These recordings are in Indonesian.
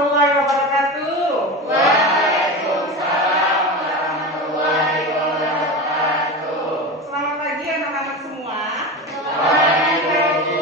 warahmatullahi wabarakatuh. Waalaikumsalam warahmatullahi wabarakatuh. Selamat pagi anak-anak semua. Selamat pagi.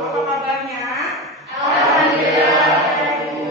Apa kabarnya? Alhamdulillah.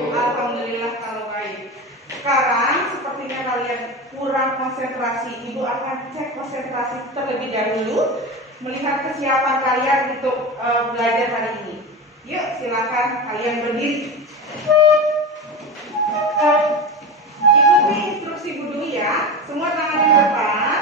Alhamdulillah kalau baik. Sekarang sepertinya kalian kurang konsentrasi. Ibu akan cek konsentrasi terlebih dahulu, melihat kesiapan kalian untuk belajar hari ini. Yuk, silakan kalian berdiri. Ikuti instruksi Bu Dwi ya. Semua tangan di depan.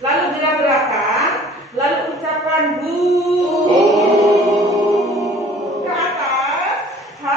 Lalu gerak-gerakan. Lalu ucapan Bu. Ke atas. Ha.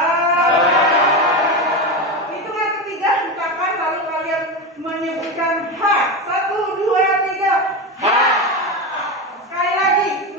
Hitungan ketiga ucapan lalu kalian menyebutkan ha. 1, 2, 3. Ha. Sekali lagi.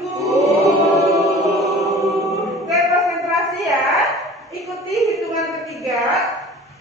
Konsentrasi ya. Ikuti hitungan ketiga.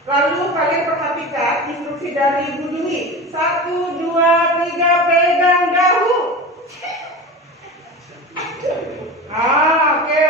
Lalu kalian perhatikan instruksi dari Bu Dwi. 1, 2, 3, pegang dahu. Oke.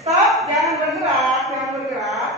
Stop, jangan bergerak.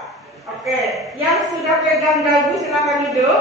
Oke, yang sudah pegang dagu silakan duduk.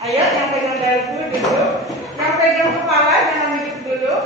Ayo, yang pegang dagu duduk. Yang pegang kepala jangan duduk dulu.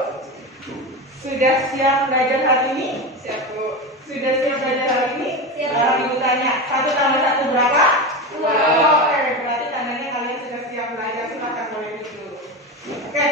Sudah siap belajar hari ini? Siap, Bu. Sudah siap belajar hari ini? Siap. Ibu tanya, 1 tambah 1 berapa? 2. Oke, berarti tandanya kalian sudah siap belajar. Silakan boleh duduk. Oke,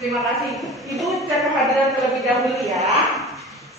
terima kasih. Ibu cek kehadiran terlebih dahulu ya.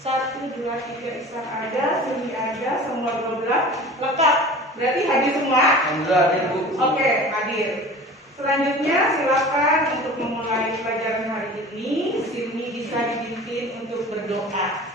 1, 2, 3 Ihsan ada, Sini ada, semua 12 lengkap. Berarti hadir semua? Alhamdulillah hadir, Bu. Oke, hadir. Selanjutnya silakan untuk memulai pelajaran hari ini. Sini bisa dipimpin untuk berdoa.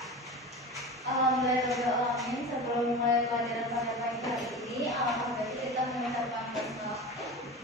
Alhamdulillahirrahmanirrahim. Sebelum mulai pelajaran pada pagi hari ini, alangkah baiknya kita mengucapkan basmalah.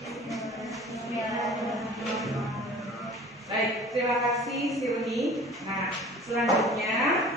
Bismillahirrahmanirrahim. Baik, terima kasih Sirni. Nah, selanjutnya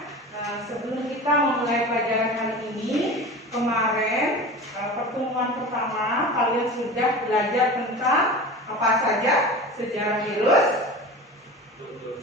sebelum kita memulai pelajaran hari ini, kemarin pertemuan pertama kalian sudah belajar tentang apa saja? Sejarah virus,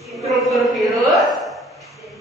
struktur virus,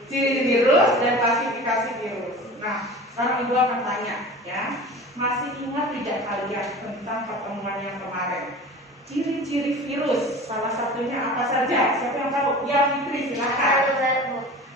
ciri virus, dan klasifikasi virus. Nah, sekarang Ibu akan tanya ya, masih ingat tidak kalian tentang pertemuan yang kemarin? Ciri-ciri virus, salah satunya apa saja? Siapa yang tahu? Ya, Fitri, silakan.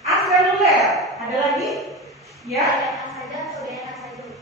Aseluler. Ada lagi? Ya.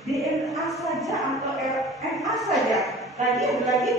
DNA saja atau RNA saja? Lagi ada lagi?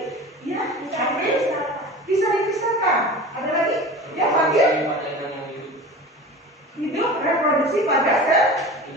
Ya, April. Bisa dikristalkan. Ada lagi? Ya, Fadil. Hidup, reproduksi pada sel.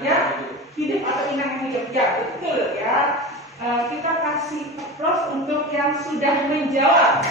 Ya, hidup atau inang hidup. Ya, betul ya. Kita kasih applause untuk yang sudah menjawab.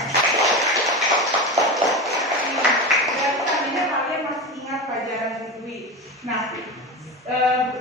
Berarti tadinya kalian masih ingat pelajaran Bu Dwi. Nah,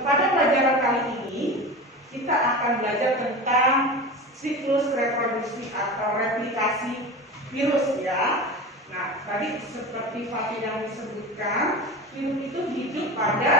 pada pelajaran kali ini kita akan belajar tentang siklus reproduksi atau replikasi virus ya. Nah, tadi seperti Fatih yang disebutkan, virus itu hidup pada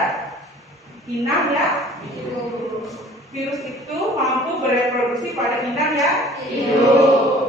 inang ya. Virus itu mampu bereproduksi pada inang ya.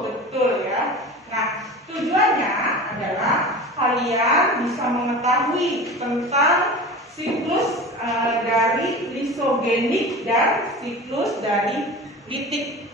Betul ya. Nah, tujuannya adalah kalian bisa mengetahui tentang siklus dari lisogenik dan siklus dari litik.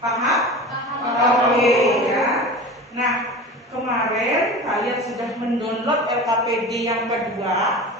Paham? Oke ya. Nah, kemarin kalian sudah mendownload LKPD yang kedua.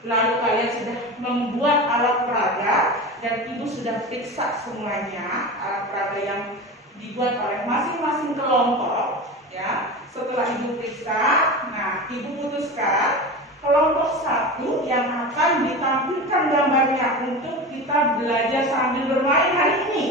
Lalu kalian sudah membuat alat peraga dan Ibu sudah periksa semuanya alat peraga yang dibuat oleh masing-masing kelompok ya. Setelah Ibu periksa, nah Ibu putuskan kelompok 1 yang akan ditampilkan gambarnya untuk kita belajar sambil bermain hari ini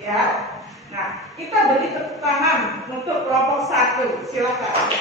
ya. Nah, kita beri tepuk tangan untuk kelompok 1. Silakan.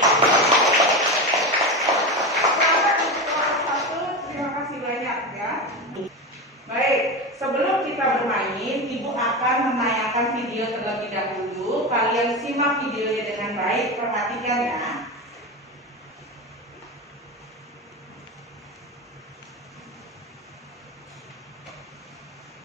Baik, sebelum kita bermain, Ibu akan menayangkan video terlebih dahulu. Kalian simak videonya dengan baik, perhatikan ya.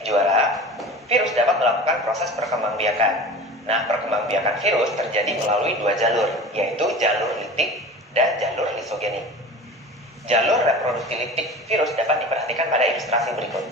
Juara, virus dapat melakukan proses perkembangbiakan. Nah, perkembangbiakan virus terjadi melalui 2 jalur, yaitu jalur litik dan jalur lisogenik. Jalur reproduksi litik virus dapat diperhatikan pada ilustrasi berikut.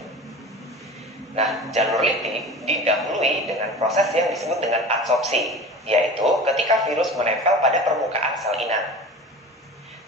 Nah, jalur litik didahului dengan proses yang disebut dengan adsorpsi, yaitu ketika virus menempel pada permukaan sel inang.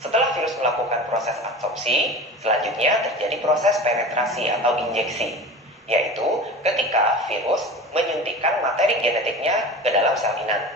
Setelah virus melakukan proses adsorpsi, selanjutnya terjadi proses penetrasi atau injeksi, yaitu ketika virus menyuntikkan materi genetiknya ke dalam sel inang.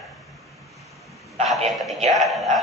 Tahap yang ketiga adalah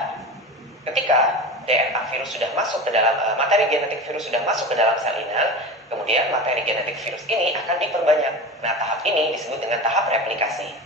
ketika DNA virus sudah masuk ke dalam materi genetik virus sudah masuk ke dalam sel inang, kemudian materi genetik virus ini akan diperbanyak. Nah, tahap ini disebut dengan tahap replikasi.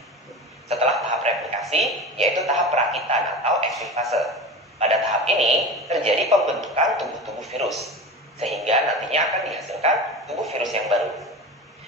Setelah tahap replikasi, yaitu tahap perakitan atau ekvivase. Pada tahap ini terjadi pembentukan tubuh-tubuh virus, sehingga nantinya akan dihasilkan tubuh virus yang baru.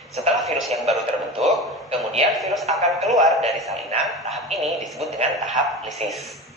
Setelah virus yang baru terbentuk, kemudian virus akan keluar dari sel inang. Tahap ini disebut dengan tahap lisis.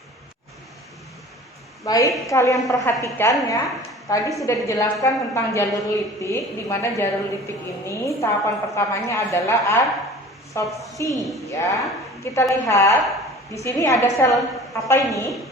Baik, kalian perhatikan ya. Tadi sudah dijelaskan tentang jalur litik, di mana jalur litik ini tahapan pertamanya adalah adsorpsi ya. Kita lihat di sini ada sel apa ini?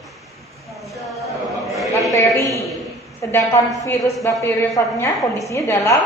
Bakteri. Sedangkan virus bakteriofagnya kondisinya dalam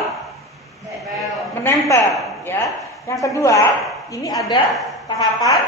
menempel ya. Yang kedua, ini ada tahapan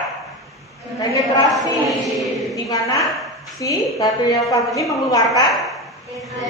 penetrasi di mana si bakteriofag ini mengeluarkan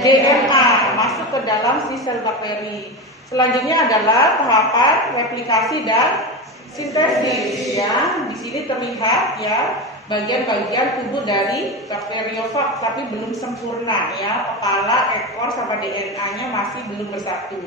DNA masuk ke dalam si sel bakteri. Selanjutnya adalah tahapan replikasi dan sintesis ya. Di sini terlihat ya bagian-bagian tubuh dari bakteriofag tapi belum sempurna ya. Kepala, ekor sama DNA-nya masih belum bersatu.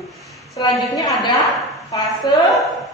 Selanjutnya ada fase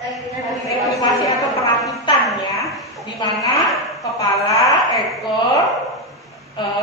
ekvivasi atau perakitan ya, di mana kepala, ekor,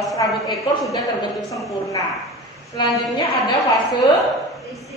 serabut ekor sudah terbentuk sempurna. Selanjutnya ada fase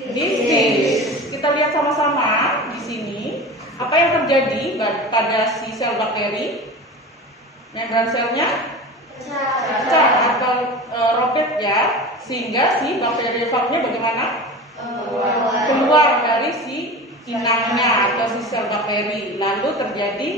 lisis. Kita lihat sama-sama di sini apa yang terjadi pada si sel bakteri. Membran selnya pecah atau robek ya, sehingga si bakteriofagnya bagaimana? Keluar dari si inangnya atau si sel bakteri. Lalu terjadi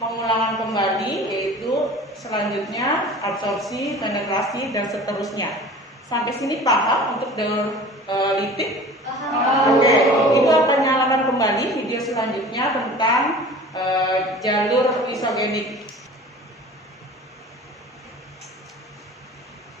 pengulangan kembali, yaitu selanjutnya absorpsi, penetrasi, dan seterusnya. Sampai sini paham untuk jalur litik? Oke, itu akan nyalakan kembali video selanjutnya tentang jalur lisogenik.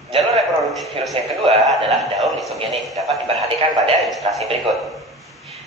Jalur reproduksi virus yang kedua adalah daur lisogenik. Dapat diperhatikan pada ilustrasi berikut.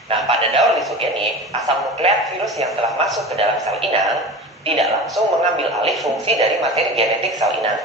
Nah, pada daur lisogenik, asam nukleat virus yang telah masuk ke dalam sel inang tidak langsung mengambil alih fungsi dari materi genetik sel inang,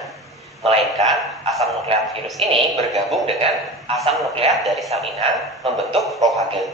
melainkan asam nukleat virus ini bergabung dengan asam nukleat dari sel inang membentuk profage.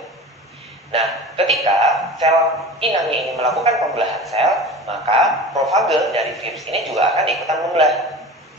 Nah, ketika sel inangnya ini melakukan pembelahan sel, maka profage dari virus ini juga akan ikutan membelah,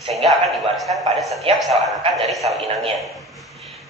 sehingga akan diwariskan pada setiap sel anakan dari sel inangnya.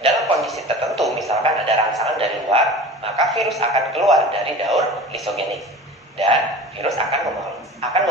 Dalam kondisi tertentu, misalkan ada rangsangan dari luar, maka virus akan keluar dari daur lisogenik, dan virus akan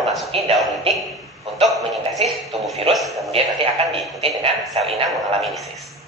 memasuki daur litik untuk mesintesis tubuh virus, kemudian nanti akan diikuti dengan sel inang mengalami lisis.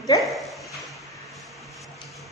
Oke.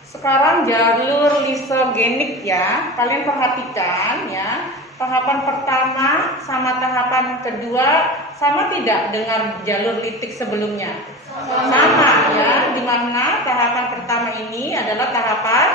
Sekarang jalur lisogenik ya. Kalian perhatikan ya. Tahapan pertama sama tahapan kedua sama tidak dengan jalur litik sebelumnya? Sama ya. Di mana tahapan pertama ini adalah tahapan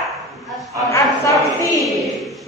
adsorpsi.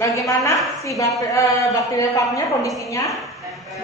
Bagaimana si bakteriofagnya kondisinya?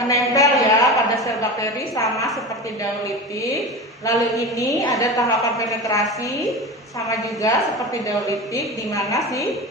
Menempel ya pada sel bakteri sama seperti daur litik. Lalu ini ada tahapan penetrasi sama juga seperti daur litik, di mana si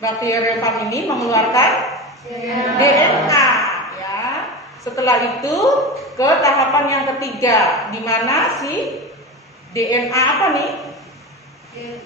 bakteriofag ini mengeluarkan DNA ya. Setelah itu ke tahapan yang ketiga, di mana si DNA apa nih?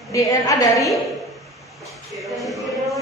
DNA dari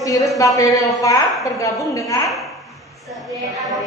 virus bakteriofag bergabung dengan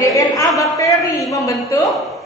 DNA bakteri membentuk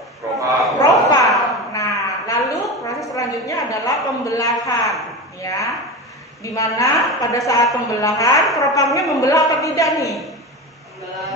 profag. Nah, lalu proses selanjutnya adalah pembelahan ya. Di mana pada saat pembelahan profagnya membelah atau tidak nih?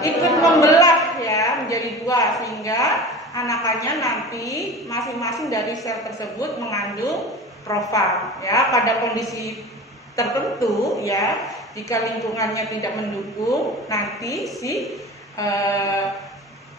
Ikut membelah ya menjadi dua, sehingga anakannya nanti masing-masing dari sel tersebut mengandung profag ya. Pada kondisi tertentu ya, jika lingkungannya tidak mendukung, nanti si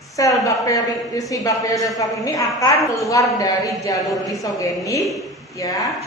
sel bakteriofag ini akan keluar dari jalur lisogenik ya.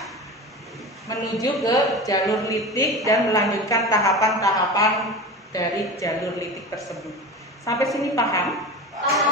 menuju ke jalur litik dan melanjutkan tahapan-tahapan dari jalur litik tersebut. Sampai sini paham?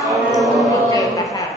Oke, paham.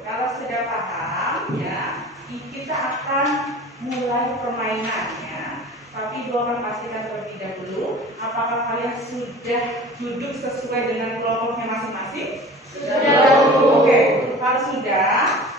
Kalau sudah paham, ya, kita akan mulai permainannya. Tapi doakan pastikan terlebih dahulu, apakah kalian sudah duduk sesuai dengan kelompoknya masing-masing? Sudah. Oke, kalau sudah,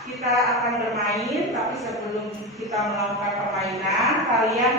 kita akan bermain. Tapi sebelum kita melakukan permainan, kalian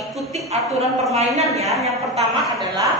ikuti aturan permainan ya. Yang pertama adalah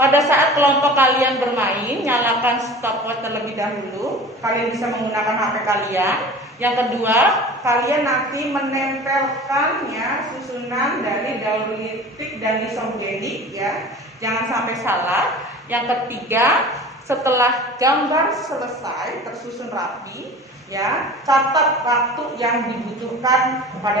pada saat kelompok kalian bermain, nyalakan stopwatch terlebih dahulu. Kalian bisa menggunakan HP kalian. Yang kedua, kalian nanti menempelkan ya susunan dari daur litik dan lisoglenik ya. Jangan sampai salah. Yang ketiga, setelah gambar selesai tersusun rapi ya, catat waktu yang dibutuhkan pada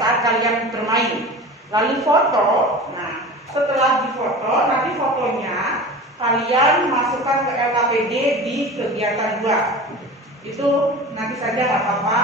saat kalian bermain. Lalu foto. Nah, setelah difoto, nanti fotonya kalian masukkan ke LKPD di kegiatan 2. Itu nanti saja nggak apa-apa,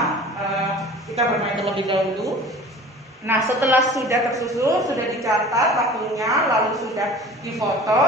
kita bermain terlebih dahulu. Nah, setelah sudah tersusun, sudah dicatat waktunya, lalu sudah difoto,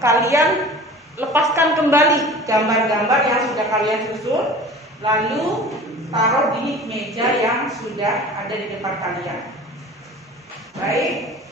kalian lepaskan kembali gambar-gambar yang sudah kalian susun, lalu taruh di meja yang sudah ada di depan kalian. Baik,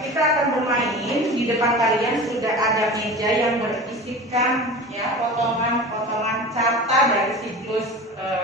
kita akan bermain. Di depan kalian sudah ada meja yang berisikan ya potongan-potongan carta dari siklus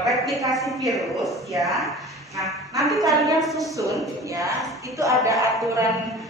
replikasi virus ya. Nah, nanti kalian susun ya, itu ada aturan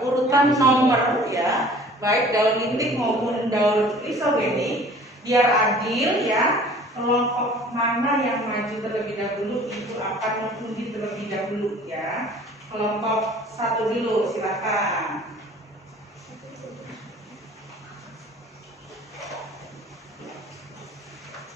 urutan nomor ya, baik daur litik maupun daur lisoglenik, biar adil ya. Kelompok mana yang maju terlebih dahulu itu akan mengundi terlebih dahulu ya. Kelompok 1 dulu, silakan.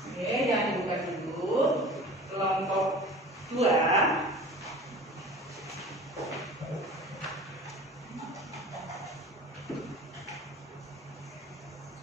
Oke, yang dibuka dulu. Kelompok 2.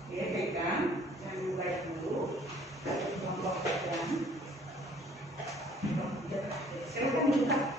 Oke, pegang. Yang dibuka dulu. Kelompok 3. Silakan dibuka.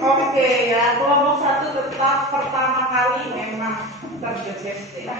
Oke ya, kelompok 1 tetap pertama kali memang terjejas ya.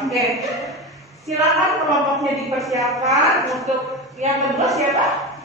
Oke, silakan kelompoknya dipersiapkan. Untuk yang kedua siapa?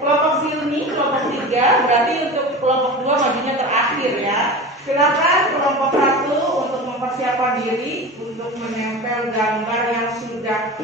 Kelompok Silmi, kelompok 3. Berarti untuk kelompok 2 majunya terakhir ya. Silakan kelompok 1 untuk mempersiapkan diri untuk menempel gambar yang sudah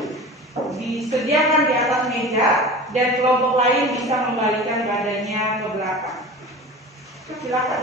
disediakan di atas meja, dan kelompok lain bisa membalikan badannya ke belakang. Silakan.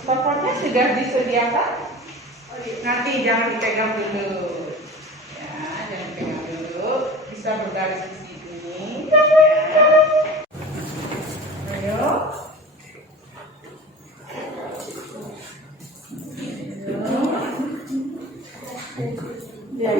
Stopwatchnya sudah disediakan. Nanti jangan dipegang dulu. Ya, jangan dipegang dulu. Bisa berbaris di sini. Ya. Ayo. Ya.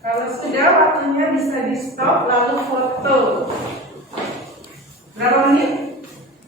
Kalau sudah waktunya bisa di stop, lalu foto. Berapa menit?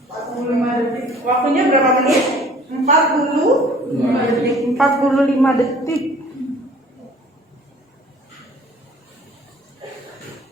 45 detik. Waktunya berapa menit? 45 detik. 45 detik.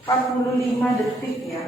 45 detik ya.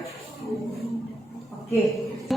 Oke. 2,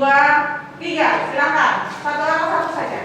3, silakan. Satu orang satu saja.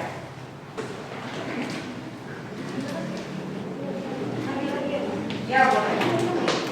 Ya boleh.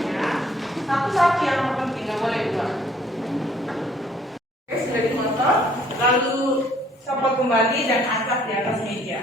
Ya. Satu-satu yang penting, nggak boleh dua. Oke, sudah dimotor. Lalu copot kembali dan angkat di atas meja.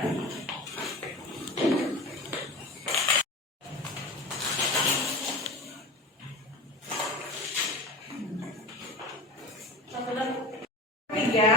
Tiga.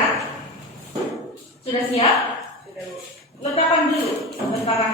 Sudah siap? Letakkan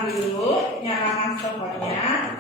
dulu, nyalakan stopwatchnya.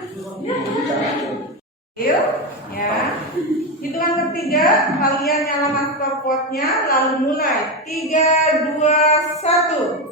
Ya. Hitungan ketiga, kalian nyalakan stopwatchnya, lalu mulai. 3, 2, 1.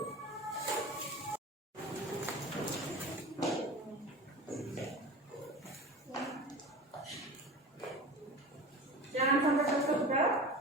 Jangan sampai tersebar.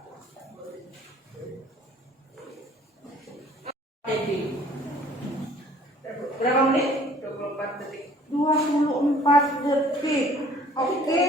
Berapa menit? 24 detik. 24 detik. Oke.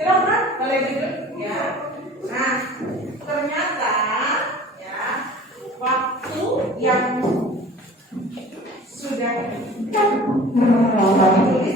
Silakan balik dulu ya. Nah, ternyata ya waktu yang sudah ditulis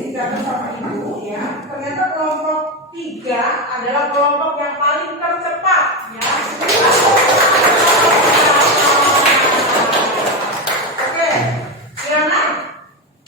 dicatat sama ibu ya. Ternyata kelompok 3 adalah kelompok yang paling tercepat ya. Oke, silakan.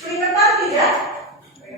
Peringatan tidak?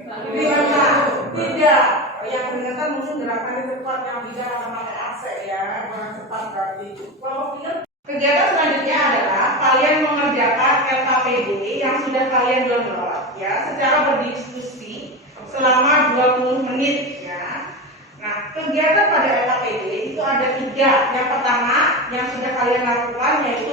Peringatan tidak. Yang peringatan mungkin gerakannya cepat, yang tidak akan pakai AC ya, kurang cepat berarti. Kelompok 3. Kegiatan selanjutnya adalah kalian mengerjakan LKPD yang sudah kalian download ya, secara berdiskusi selama 20 menit ya. Nah, kegiatan pada LKPD itu ada 3. Yang pertama yang sudah kalian lakukan yaitu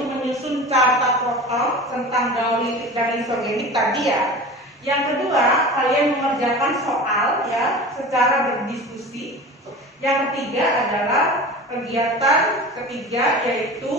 menyusun carta protokol tentang gauli dan isogenik tadi ya. Yang kedua, kalian mengerjakan soal ya secara berdiskusi. Yang ketiga adalah kegiatan ketiga yaitu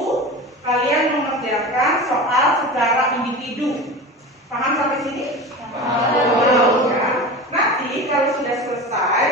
kalian mengerjakan soal secara individu. Paham sampai sini? Paham. Ya. Nanti kalau sudah selesai,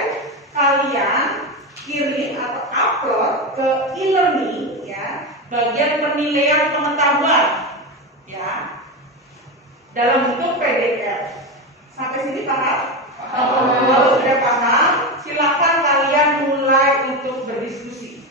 kalian kirim atau upload ke e-learning ya, bagian penilaian pengetahuan ya, dalam bentuk PDF. Sampai sini paham? Kalau sudah paham, silakan kalian mulai untuk berdiskusi.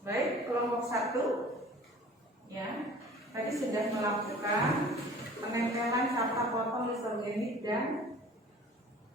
Baik, kelompok 1 ya, tadi sudah melakukan penempelan carta potong isogenik dan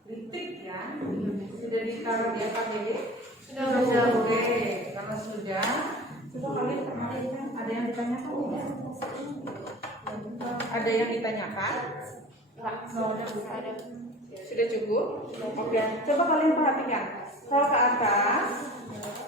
litik ya. Sudah ditaruh di LKPD? Sudah. Oke, kalau sudah, coba kalian kemarin kan ada yang ditanyakan tidak? Ada yang ditanyakan? Sudah cukup? Oke, coba kalian perhatikan. Kalau ke atas,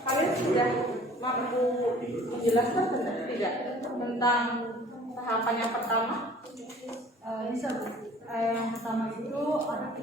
kalian sudah mampu menjelaskan tidak tentang tahapan yang pertama? Bisa Bu. Yang pertama itu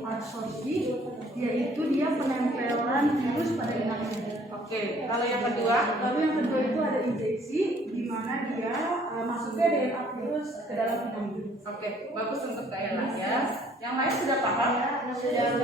adsorpsi, yaitu dia penempelan virus pada inangnya. Oke, kalau yang kedua? Lalu yang kedua itu ada injeksi, di mana dia masuknya DNA virus ke dalam inang. Oke, bagus untuk Kak Ella ya. Yang lain sudah paham? Sudah.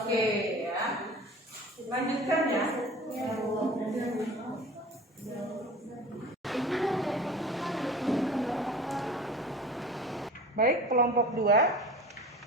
Oke ya. Lanjutkan ya. Baik, kelompok 2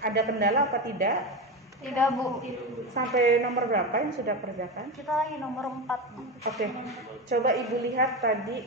ada kendala apa tidak? Tidak, Bu. Sampai nomor berapa yang sudah kerjakan? Kita lagi nomor 4. Oke, coba Ibu lihat tadi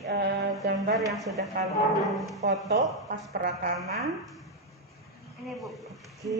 gambar yang sudah kalian foto pas perekaman. Ini, Bu. Oke,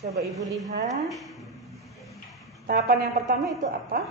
coba Ibu lihat. Tahapan yang pertama itu apa?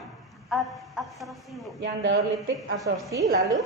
Absorpsi, Bu. Yang daurlitik absorpsi, lalu?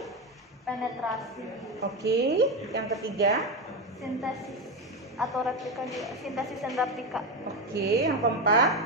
Penetrasi. Oke, yang ketiga? Sintesis atau replika juga. Sintesis dan replika. Oke, yang keempat?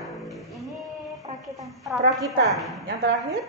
Ini perakitan. Perakitan. Yang terakhir?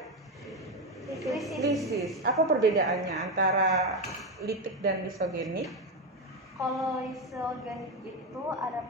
Lisis. Lisis. Apa perbedaannya antara litik dan lisogenik? Kalau isogenik itu ada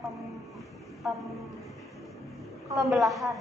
pembelahan.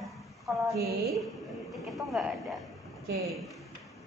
Kalau di litik itu nggak ada. Oke.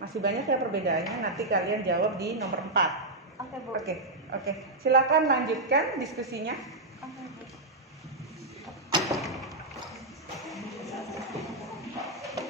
Masih banyak ya perbedaannya. Nanti kalian jawab di nomor 4. Oke, Bu. Oke. Silakan lanjutkan diskusinya. Oke,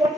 Bu.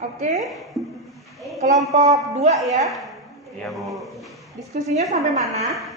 Oke. Kelompok 2 ya. Iya Bu. Diskusinya sampai mana?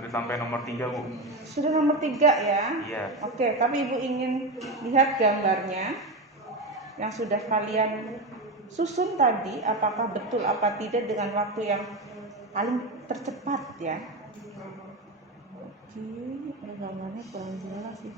Sudah sampai nomor 3 Bu. Sudah nomor 3 ya. Iya. Oke, tapi Ibu ingin lihat gambarnya yang sudah kalian susun tadi, apakah betul apa tidak dengan waktu yang paling tercepat ya. Oke, gambarnya kurang jelas sih.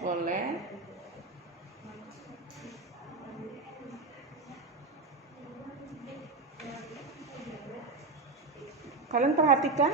Boleh. Kalian perhatikan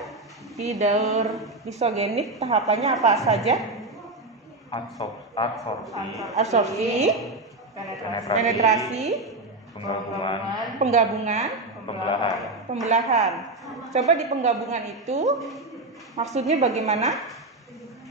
di daur lisogenik tahapannya apa saja? Absorpsi, penetrasi, penggabungan, pembelahan. Coba di penggabungan itu maksudnya bagaimana?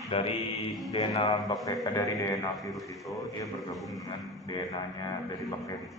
Dari DNA bakteri, dari DNA virus itu dia bergabung dengan DNA-nya dari bakteri,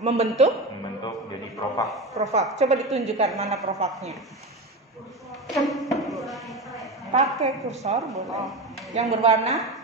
Membentuk jadi profag. profag. Coba ditunjukkan mana profagnya. Pakai kursor boleh. Yang berwarna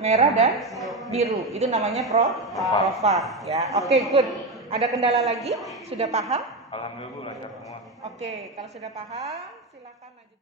merah dan biru. Itu namanya profag ya. Oke, good. Ada kendala lagi? Sudah paham? Alhamdulillah Bu, lancar semua. Oke, kalau sudah paham, silakan lanjut.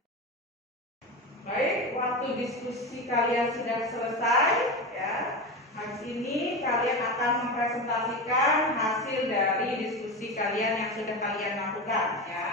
Baik, waktu diskusi kalian sudah selesai ya. Habis ini kalian akan mempresentasikan hasil dari diskusi kalian yang sudah kalian lakukan ya.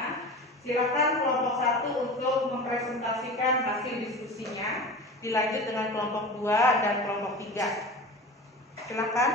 Silakan kelompok 1 untuk mempresentasikan hasil diskusinya. Dilanjut dengan kelompok 2 dan kelompok 3. Silakan.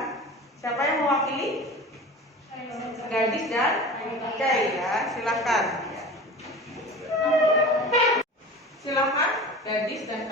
Siapa yang mewakili? Gadis dan Kay ya. Silakan. Silakan Gadis dan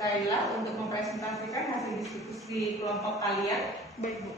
Kayla untuk mempresentasikan hasil diskusi kelompok kalian. Baik, Bu.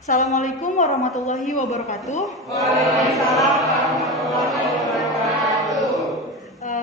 Assalamualaikum warahmatullahi wabarakatuh. Waalaikumsalam warahmatullahi wabarakatuh.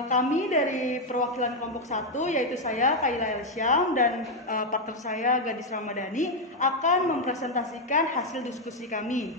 Kami dari perwakilan kelompok 1, yaitu saya Kayla Elsyam dan partner saya Gadis Ramadhani akan mempresentasikan hasil diskusi kami.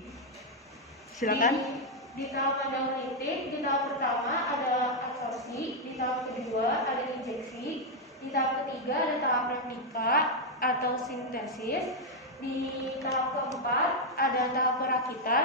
Silakan. Di tahap analitik, di tahap pertama ada absorpsi, di tahap kedua ada injeksi, di tahap ketiga ada tahap replika atau sintesis, di tahap keempat ada tahap perakitan,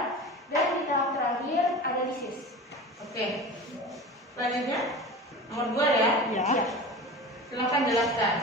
dan di tahap terakhir ada lisis. Oke. Selanjutnya nomor 2 ya. Ya. Silakan jelaskan.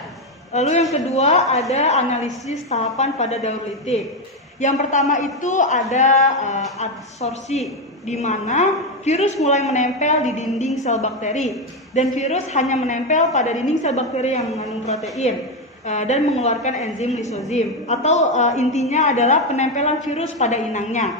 Lalu yang kedua ada analisis tahapan pada daur litik. Yang pertama itu ada adsorpsi, di mana virus mulai menempel di dinding sel bakteri dan virus hanya menempel pada dinding sel bakteri yang mengandung protein dan mengeluarkan enzim lisozim atau intinya adalah penempelan virus pada inangnya.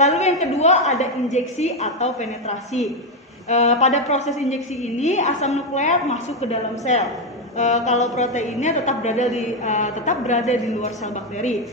Lalu yang kedua ada injeksi atau penetrasi. Pada proses injeksi ini asam nukleat masuk ke dalam sel. Kalau proteinnya tetap berada di luar sel bakteri.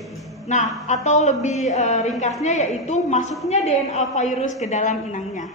Nah, atau lebih ringkasnya yaitu masuknya DNA virus ke dalam inangnya.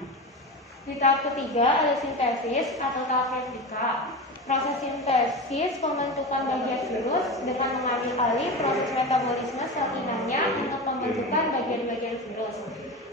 Di tahap ketiga ada sintesis atau tahap replika. Proses sintesis pembentukan bagian virus dengan mengambil alih proses metabolisme sel inangnya untuk pembentukan bagian-bagian virus.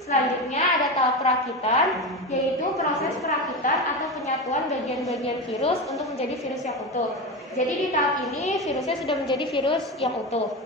Selanjutnya ada tahap perakitan, yaitu proses perakitan atau penyatuan bagian-bagian virus untuk menjadi virus yang utuh. Jadi di tahap ini virusnya sudah menjadi virus yang utuh.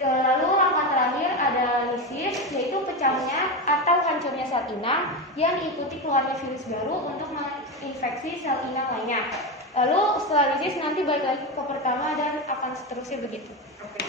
Lalu langkah terakhir ada lisis, yaitu pecahnya atau hancurnya sel inang yang diikuti keluarnya virus baru untuk menginfeksi sel inang lainnya. Lalu setelah lisis nanti balik lagi ke pertama dan akan seterusnya begitu. Oke.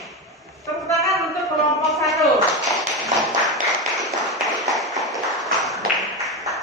Tepuk tangan untuk kelompok 1.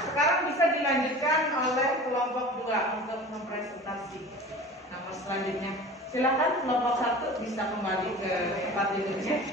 Sekarang bisa dilanjutkan oleh kelompok 2 untuk mempresentasi nomor selanjutnya. Silakan kelompok 1 bisa kembali ke tempat duduknya.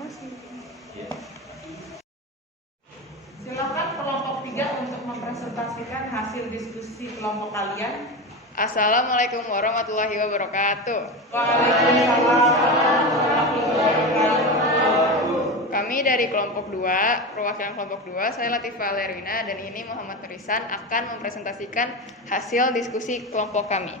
Silakan kelompok 3 untuk mempresentasikan hasil diskusi kelompok kalian. Assalamualaikum warahmatullahi wabarakatuh. Waalaikumsalam warahmatullahi wabarakatuh. Kami dari kelompok 2, perwakilan kelompok 2, saya Latifah Lerwina dan ini Muhammad Nurisan akan mempresentasikan hasil diskusi kelompok kami.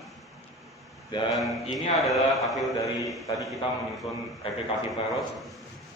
Dan ini adalah hasil dari tadi kita menyusun replikasi virus.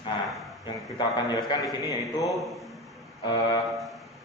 Nah, yang kita akan jelaskan di sini yaitu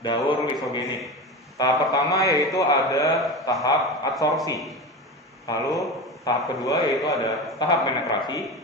daur lisogenik. Tahap pertama yaitu ada tahap adsorpsi. Lalu tahap kedua yaitu ada tahap penetrasi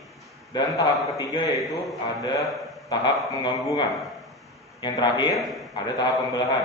dan tahap ketiga yaitu ada tahap penggabungan. Yang terakhir ada tahap pembelahan.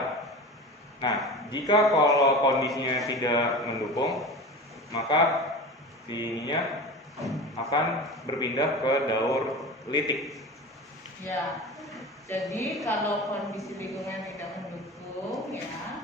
Nah, jika kalau kondisinya tidak mendukung, maka ininya akan berpindah ke daur litik. Ya, jadi kalau kondisi lingkungan tidak mendukung, ya,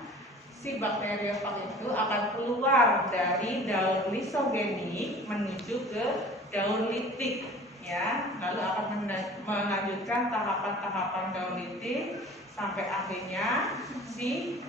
si bakteriofag itu akan keluar dari daun lisogenik menuju ke daun litik, ya, lalu akan melanjutkan tahapan-tahapan daun litik sampai akhirnya si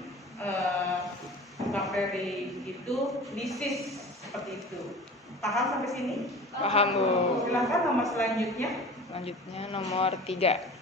bakteri itu lisis seperti itu. Paham sampai sini? Paham, Bu. Silakan nomor selanjutnya. Selanjutnya nomor 3.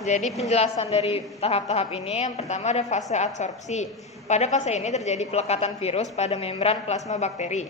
Jadi penjelasan dari tahap-tahap ini, yang pertama ada fase adsorpsi. Pada fase ini terjadi pelekatan virus pada membran plasma bakteri.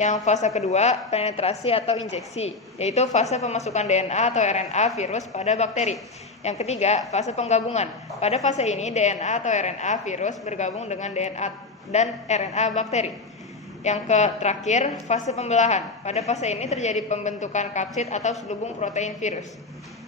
Yang fase kedua, penetrasi atau injeksi, yaitu fase pemasukan DNA atau RNA virus pada bakteri. Yang ketiga, fase penggabungan. Pada fase ini, DNA atau RNA virus bergabung dengan DNA dan RNA bakteri. Yang terakhir, fase pembelahan. Pada fase ini terjadi pembentukan kapsid atau selubung protein virus.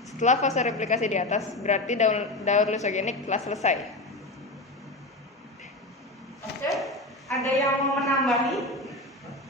Setelah fase replikasi di atas, berarti daun lisogenik telah selesai. Oke, ada yang mau menambahi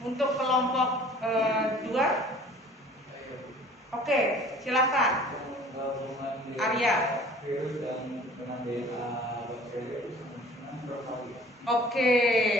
untuk kelompok 2? Oke, silakan. Arya. Oke,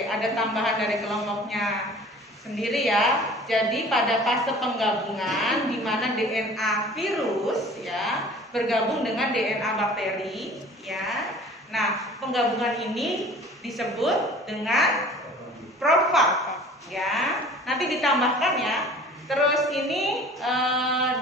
ada tambahan dari kelompoknya sendiri ya. Jadi pada fase penggabungan di mana DNA virus ya bergabung dengan DNA bakteri ya. Nah, penggabungan ini disebut dengan profag ya. Nanti ditambahkan ya. Terus ini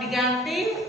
diganti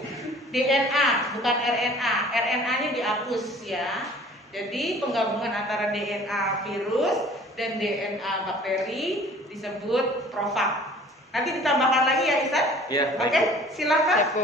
DNA bukan RNA. RNA-nya dihapus ya. Jadi penggabungan antara DNA virus dan DNA bakteri disebut profag. Nanti ditambahkan lagi ya Isan? Iya. Oke, silakan. Siap, Bu.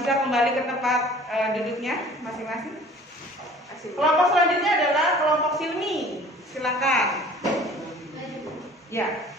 Bisa kembali ke tempat duduknya masing-masing. Kelompok selanjutnya adalah kelompok Silmi. Silakan. Ya.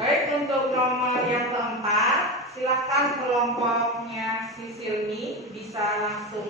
Baik, untuk nomor yang keempat, silakan kelompoknya si Silmi bisa langsung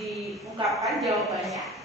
diungkapkan jawabannya.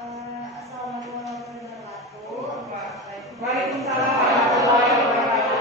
Assalamualaikum warahmatullahi wabarakatuh. Waalaikumsalam warahmatullahi wabarakatuh.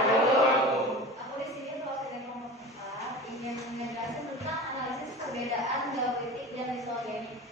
Aku di sini mewakili kelompok 4 ingin menjelaskan tentang analisis perbedaan geopolitik dan lisogenik.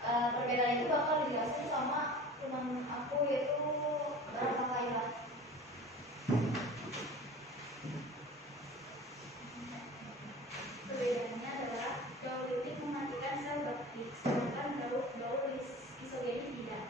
Perbedaan itu bakal dijelaskan sama teman aku yaitu Rahma Kaila. Perbedaannya adalah geopolitik mematikan sel bakteri, sedangkan daun lisogenik tidak.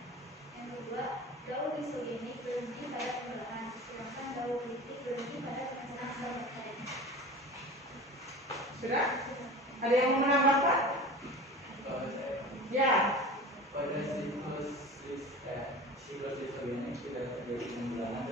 Yang kedua, daun lisogenik berhenti pada pembelahan, sedangkan daun litik berhenti pada pemecahan sel bakteri. Sudah? Ada yang mau menambahkan? Ya. Pada siklus lisogenik tidak terjadi pembelahan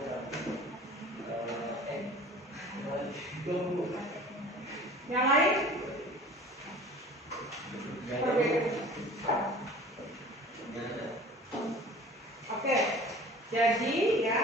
Yang lain? Perbedaan. Oke. Jadi ya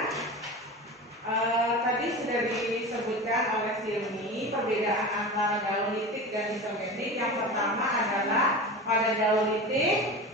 tadi sudah disebutkan oleh Silmi perbedaan antara daun litik dan lisogenik. Yang pertama adalah pada daun litik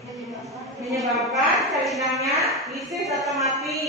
menyebabkan sel inangnya lisis atau mati.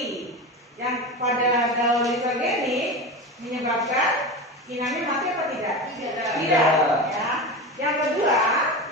Yang pada daun lisogenik menyebabkan inangnya mati apa tidak? Tidak. Ya. Yang kedua,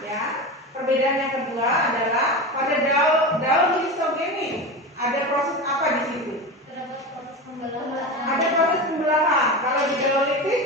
ya perbedaan yang kedua adalah pada daun lisogenik ada proses apa di situ? Terdapat proses pembelahan. Ada proses pembelahan. Kalau di daun litik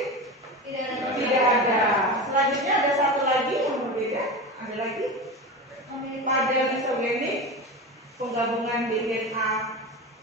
tidak ada. Selanjutnya ada satu lagi yang berbeda. Ada lagi. Pada lisogenik penggabungan DNA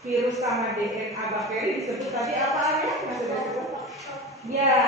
virus sama DNA bakteri disebut tadi apa ya? Ya,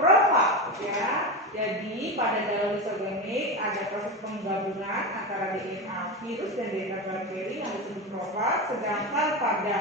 profag ya. Jadi pada daun lisogenik ada proses penggabungan antara DNA virus dan DNA bakteri yang disebut profag, sedangkan pada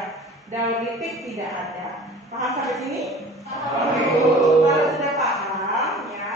daun litik tidak ada. Paham sampai sini? Kalau sudah paham ya,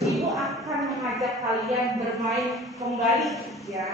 Ibu akan mengajak kalian bermain kembali ya.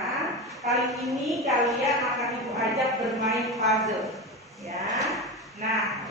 Kali ini kalian akan Ibu ajak bermain puzzle ya. Nah,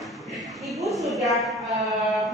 Ibu sudah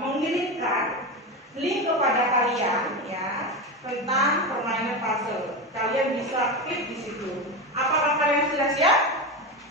mengirimkan link kepada kalian ya tentang permainan puzzle. Kalian bisa klik di situ. Apakah kalian sudah siap?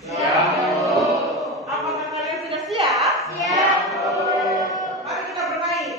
Siap. Apakah kalian sudah siap? Siap. Mari kita bermain.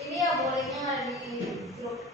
Ini ya bolehnya di grup.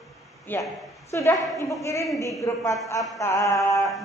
Ya. Sudah Ibu kirim di grup WhatsApp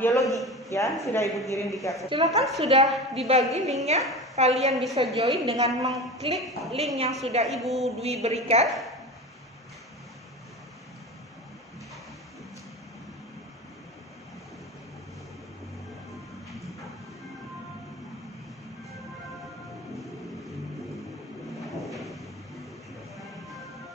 biologi ya, sudah Ibu kirim di kelas. Silakan, sudah dibagi linknya. Kalian bisa join dengan mengklik link yang sudah Ibu Dwi berikan.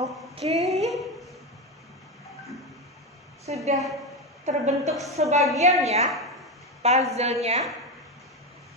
Oke, sudah terbentuk sebagian ya puzzle-nya.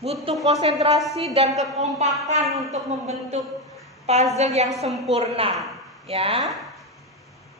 Butuh konsentrasi dan kekompakan untuk membentuk puzzle yang sempurna ya.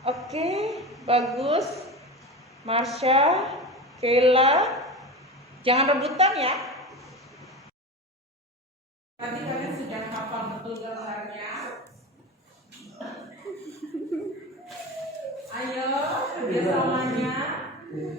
Oke, bagus. Marsha, Kayla, jangan rebutan ya. Tadi kalian sudah hafal betul gambarnya. Ayo kerjasamanya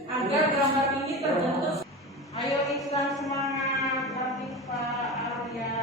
agar gambar ini terbentuk. Ayo Ihsan, semangat. Latifa, Arya,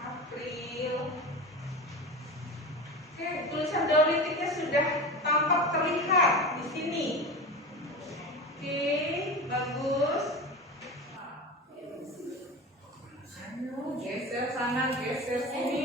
April. Oke, tulisan dauritiknya sudah tampak terlihat di sini. Oke, bagus. Ayo geser sana, geser sini.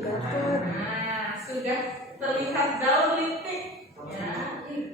Nah, sudah terlihat dauritik ya.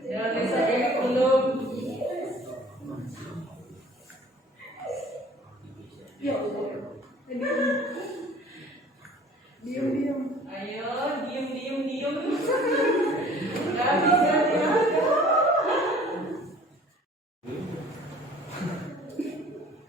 Dauritik ini belum. Diam. Ayo, diam. Gak bisa ya.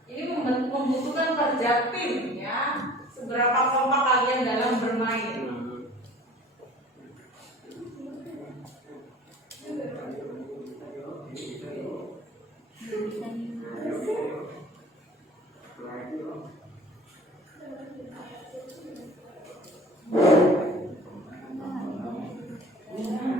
Ini membutuhkan kerja tim ya. Seberapa kompak kalian dalam bermain.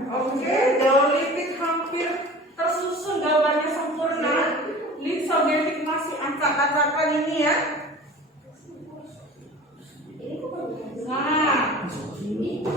Oke, dauritik hampir tersusun, gambarnya sempurna. Lithogenetik masih acak-acakan ini ya. Nah, diam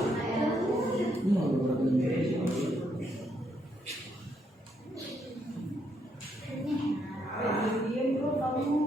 kamu.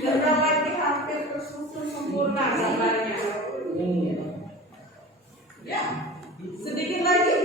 Gambar lagi hampir tersusun sempurna gambarnya. Ya, sedikit lagi.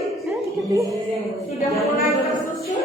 Sudah mulai tersusun.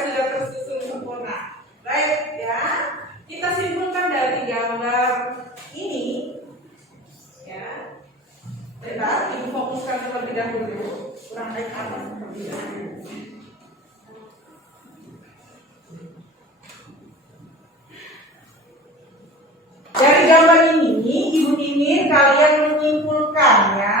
Dari gambar ini, Ibu ingin kalian menyimpulkan ya,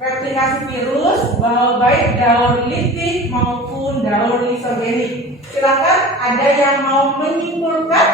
replikasi virus bahwa baik dauritik maupun daur lisogenik. Silakan, ada yang mau menyimpulkan?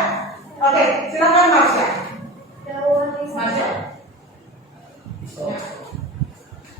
Oke, silakan Marsha. Marsha.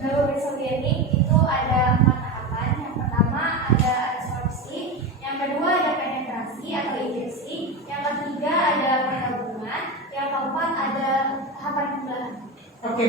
Daur lisogenik itu ada 4 tahapan. Yang pertama ada adsorpsi, yang kedua ada penetrasi atau injeksi, yang ketiga adalah penggabungan, yang keempat ada tahapan pembelahan. Oke,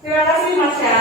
terima kasih Marsha.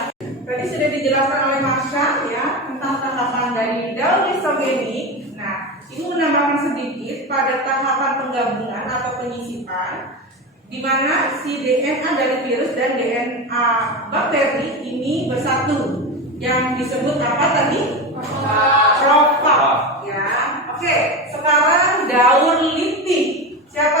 Tadi sudah dijelaskan oleh Marsha ya tentang tahapan dari daur lisogenik. Nah, ini menambahkan sedikit pada tahapan penggabungan atau penyisipan, di mana si DNA dari virus dan DNA bakteri ini bersatu, yang disebut apa tadi? Profag. Ya, oke. Sekarang daur litik. Siapa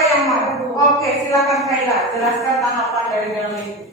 yang mau? Oke, silakan Kayla, jelaskan tahapan dari daur litik.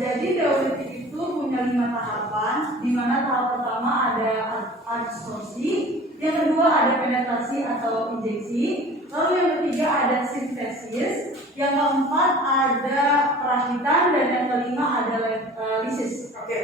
Jadi dauritik itu punya 5 tahapan, di mana tahap pertama ada adsorpsi, yang kedua ada penetrasi atau injeksi, lalu yang ketiga ada sintesis, yang keempat ada perakitan, dan yang kelima ada lisis. Oke.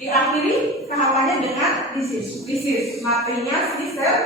Diakhiri tahapannya dengan lisis. Lisis, materinya si sel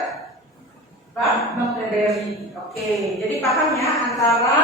bakteri. Oke, jadi paham ya antara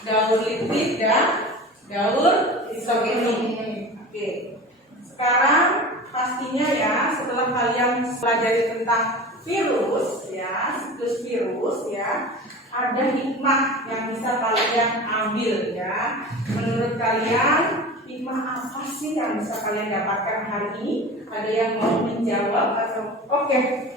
daur lipid dan daur isogenik. Oke, sekarang pastinya ya setelah kalian pelajari tentang virus ya, siklus virus ya, ada hikmah yang bisa kalian ambil ya. Menurut kalian hikmah apa sih yang bisa kalian dapatkan hari ini? Ada yang mau menjawab atau? Oke,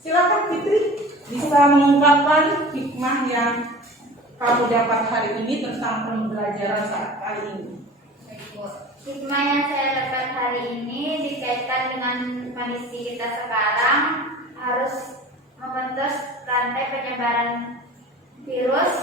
silakan Fitri bisa mengungkapkan hikmah yang kamu dapat hari ini tentang pembelajaran saat kali ini. Hikmah yang saya dapat hari ini dikaitkan dengan kondisi kita sekarang, harus memutus rantai penyebaran virus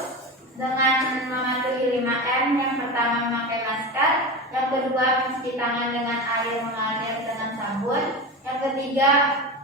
dengan mematuhi 5M. Yang pertama memakai masker, yang kedua mencuci tangan dengan air mengalir dengan sabun, yang ketiga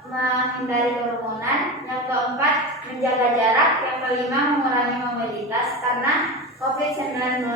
menghindari kerumunan, yang keempat menjaga jarak, yang kelima mengurangi mobilitas karena COVID-19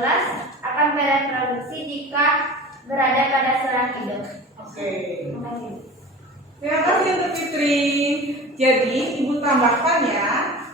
akan bereproduksi jika berada pada selang hidup. Oke. Terima kasih untuk Fitri. Jadi Ibu tambahkan ya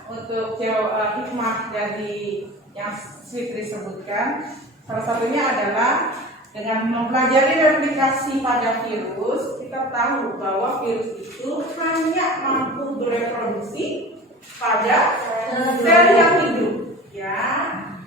untuk hikmah dari yang Fitri sebutkan. Salah satunya adalah dengan mempelajari replikasi pada virus, kita tahu bahwa virus itu hanya mampu bereproduksi pada sel yang hidup ya.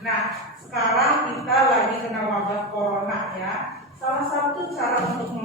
Nah, sekarang kita lagi kena wabah corona ya. Salah satu cara untuk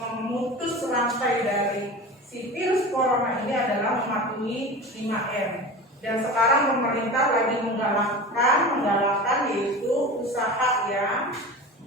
memutus rantai dari si virus corona ini adalah mematuhi 5M. Dan sekarang pemerintah lagi menggalakkan yaitu usaha ya,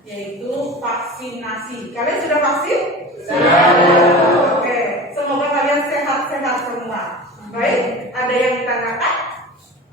yaitu vaksinasi. Kalian sudah vaksin? Sudah. Oke, semoga kalian sehat-sehat semua. Baik, ada yang ditanyakan?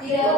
Tidak.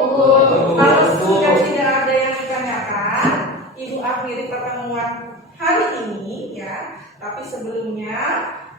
Kalau sudah tidak ada yang ditanyakan, Ibu akhiri pertemuan hari ini ya. Tapi sebelumnya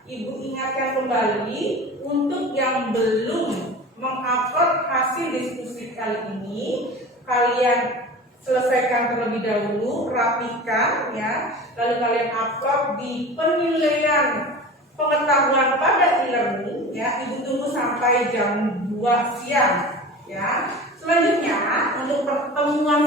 Ibu ingatkan kembali untuk yang belum mengupload hasil diskusi kali ini, kalian selesaikan terlebih dahulu, rapikan ya, lalu kalian upload di penilaian pengetahuan pada e-learning ya. Ibu tunggu sampai jam 2 siang ya. Selanjutnya untuk pertemuan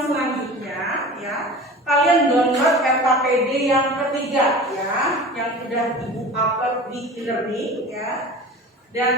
selanjutnya ya, kalian download FAPD yang ketiga ya, yang sudah Ibu upload di e-learning ya. Dan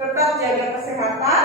tetap jaga kesehatan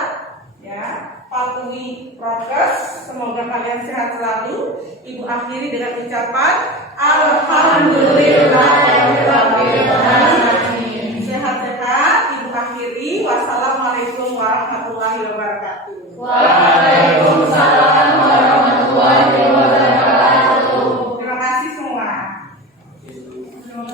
ya, patuhi prokes. Semoga kalian sehat selalu. Ibu akhiri dengan ucapan Alhamdulillah.